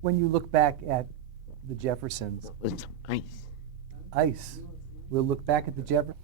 When you look back at the Jeffersons, With some ice. ice, we'll look back at the Jeffersons.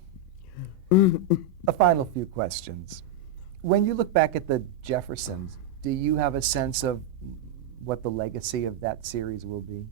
A final few questions. When you look back at the Jeffersons, do you have a sense of what the legacy of that series will be?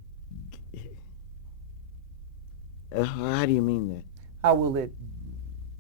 How do you mean that? How will it,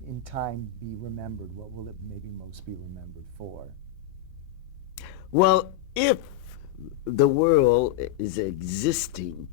in time, be remembered? What will it maybe most be remembered for? Well, if the world is existing,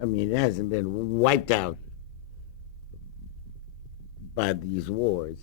I mean, it hasn't been wiped out by these wars,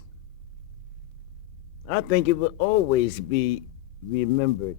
I think it will always be remembered.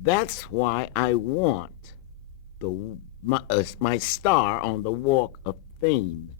That's why I want my star on the Walk of Fame,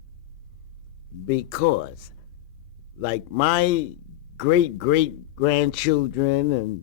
because, like my great-great-grandchildren and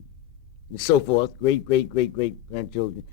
so forth, great-great-great-great-grandchildren,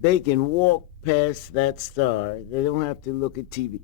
they can walk past that star. They don't have to look at TV.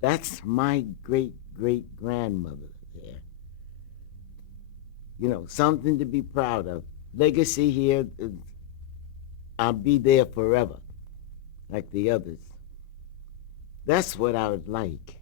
That's my great-great-grandmother there. You know, something to be proud of. Legacy here, I'll be there forever, like the others. That's what I would like.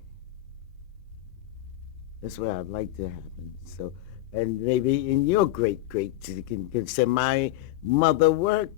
That's what I'd like to happen. So, and maybe in your great, you can say my mother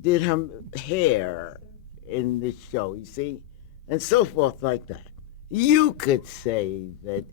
did her hair in the show, you see, and so forth like that. You could say that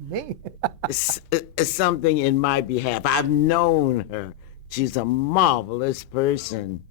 Me? something in my behalf. I've known her. She's a marvelous person.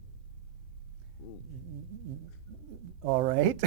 All right.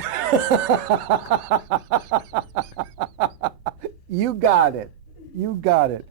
You got it. You got it.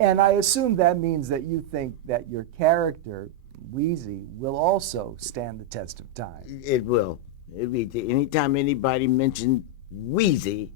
And I assume that means that you think that your character, Wheezy, will also stand the test of time. It will. Anytime anybody mentions Wheezy,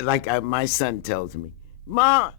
like my son tells me, Ma,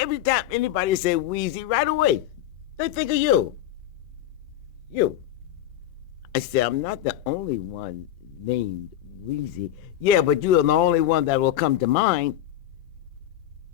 every time anybody say Wheezy, right away, they think of you. You. I say, I'm not the only one named Wheezy. Yeah, but you are the only one that will come to mind.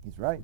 He's right.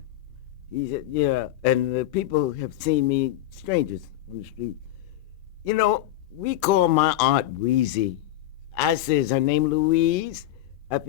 He said, yeah, and the people have seen me, strangers on the street. You know, we call my aunt Wheezy. I says, her name Louise? I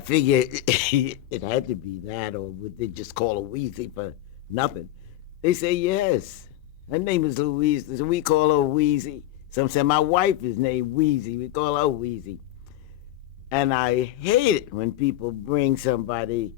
figure it had to be that, or would they just call her Wheezy for nothing? They say, yes, her name is Louise, so we call her Wheezy. Some say, my wife is named Wheezy, we call her Wheezy. And I hate it when people bring somebody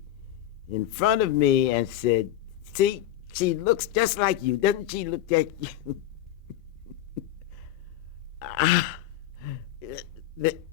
in front of me and said, see, she looks just like you. Doesn't she look like you?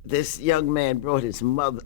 This young man brought his mother.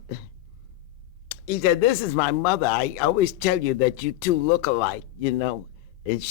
He said, this is my mother. I always tell you that you two look alike, you know. And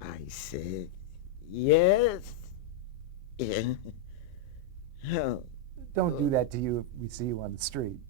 I said, yes. Yeah. Oh. Don't do that to you if we see you on the street.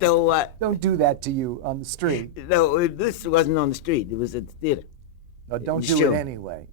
So what? Don't do that to you on the street. No, this wasn't on the street. It was at the theater. No, don't do it anyway.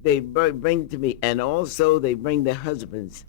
They bring to me, and also they bring their husbands.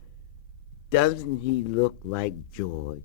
Doesn't he look like George?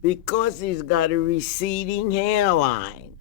Because he's got a receding hairline.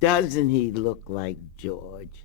Doesn't he look like George?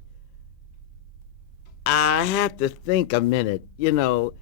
I have to think a minute. You know,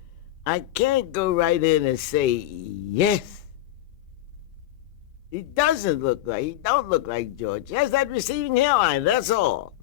I can't go right in and say, yes. He don't look like George. He has that receding hairline, that's all.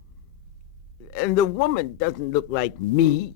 And the woman doesn't look like me.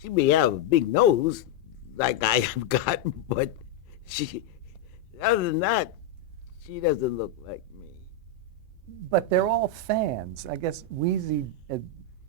She may have a big nose, like I have got, but other than that, she doesn't look like me. But they're all fans. I guess Wheezy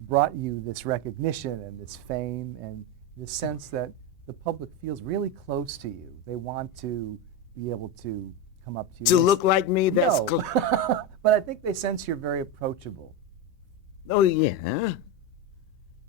brought you this recognition and this fame and this sense that the public feels really close to you. They want to be able to come up to you. To look like me? That's no. But I think they sense you're very approachable. Oh, yeah?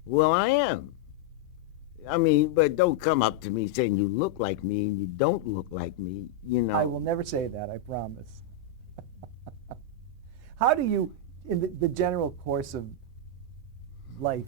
Well, I am. I mean, but don't come up to me saying you look like me and you don't look like me, you know. I will never say that, I promise. How do you, in the general course of life,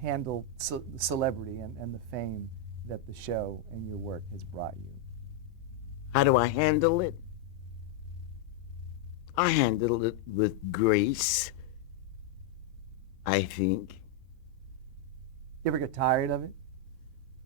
handle celebrity and the fame that the show and your work has brought you? How do I handle it? I handled it with grace, I think. You ever get tired of it?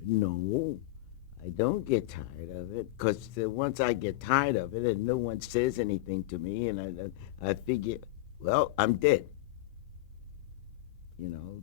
No, I don't get tired of it because once I get tired of it and no one says anything to me, and I figure, well, I'm dead. You know,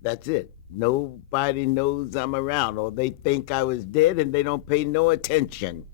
that's it. Nobody knows I'm around, or they think I was dead and they don't pay no attention.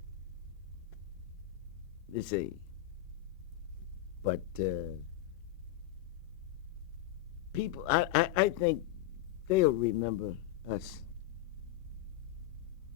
You see. But people, I think they'll remember us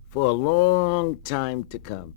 for a long time to come,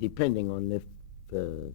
depending on if the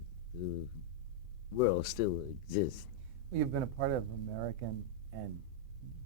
world still exists. Well, you've been a part of American and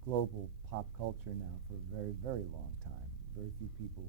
global pop culture now for a very, very long time. Very few people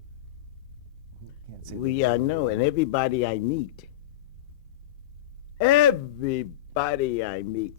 who can't say. I know, and everybody I meet,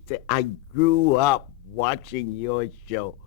say, I grew up watching your show.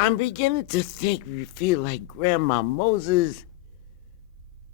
I'm beginning to think we feel like Grandma Moses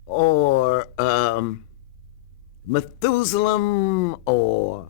or Methuselah, or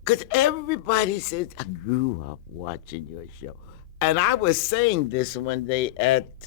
because everybody says I grew up watching your show. And I was saying this one day at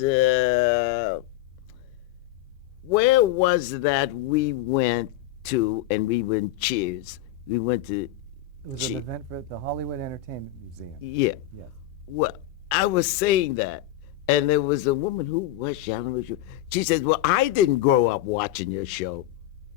where was that we went to, and we went Cheers. We went to It was an event for the Hollywood Entertainment Museum. Yeah. Yes. Well, I was saying that, and there was a woman, who was she? I don't know. She said, well, I didn't grow up watching your show.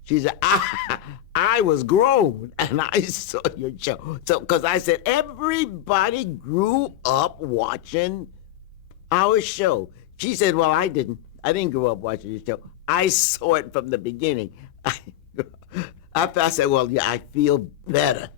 She said, I was grown, and I saw your show. So, because I said, everybody grew up watching our show. She said, well, I didn't. I didn't grow up watching your show. I saw it from the beginning. After I said, well, yeah, I feel better.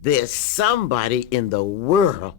There's somebody in the world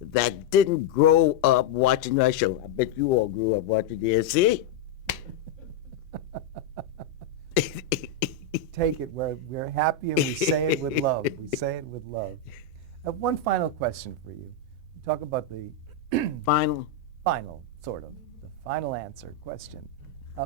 that didn't grow up watching my show. I bet you all grew up watching the see? Take it. We're happy and we say it with love. We say it with love. I have one final question for you. Talk about the Final sort of, the final answer question.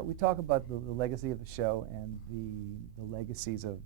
We talk about the legacy of the show and the legacies of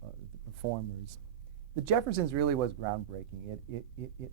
the performers. The Jeffersons really was groundbreaking. It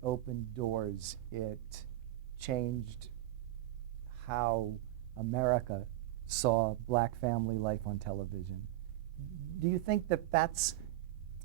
opened doors. It changed how America saw black family life on television. Do you think that that's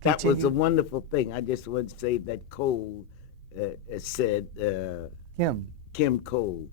That was a wonderful thing. I just want to say that Cole said, Kim Cole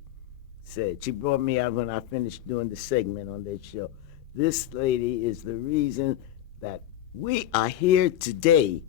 said, she brought me out when I finished doing the segment on that show. This lady is the reason that we are here today.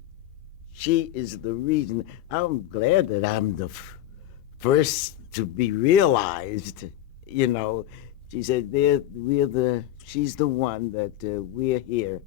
She is the reason. I'm glad that I'm the first to be realized, you know. She said, she's the one that we're here,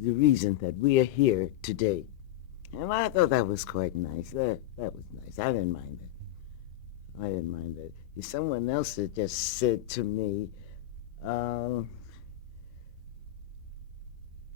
the reason that we are here today. And I thought that was quite nice. That was nice. I didn't mind it. I didn't mind it. Someone else had just said to me,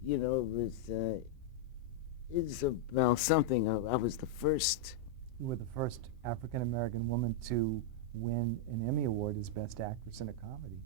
you know, it's about something. I was the first. You were the first African-American woman to win an Emmy Award as Best Actress in a Comedy.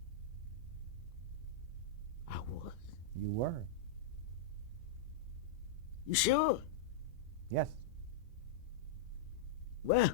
I was. You were. You sure? Yes. Well,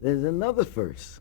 there's another first.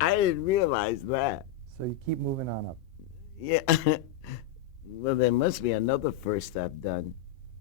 I didn't realize that. So you keep moving on up. Yeah. Well, there must be another first I've done.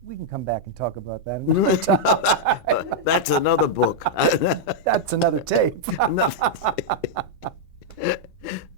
We can come back and talk about that another time. That's another book. That's another tape.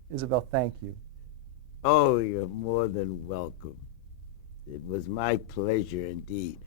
Isabel, thank you. Oh, you're more than welcome. It was my pleasure indeed.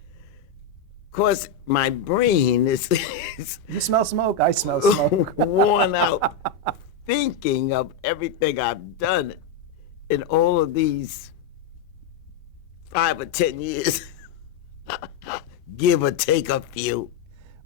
Of course, my brain is You smell smoke, I smell smoke. worn out thinking of everything I've done in all of these 5 or 10 years. Give or take a few.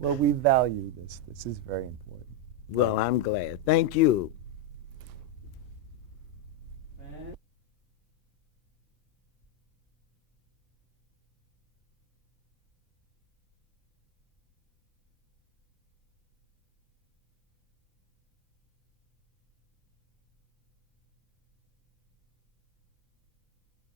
Well, we value this. This is very important. Well, I'm glad. Thank you.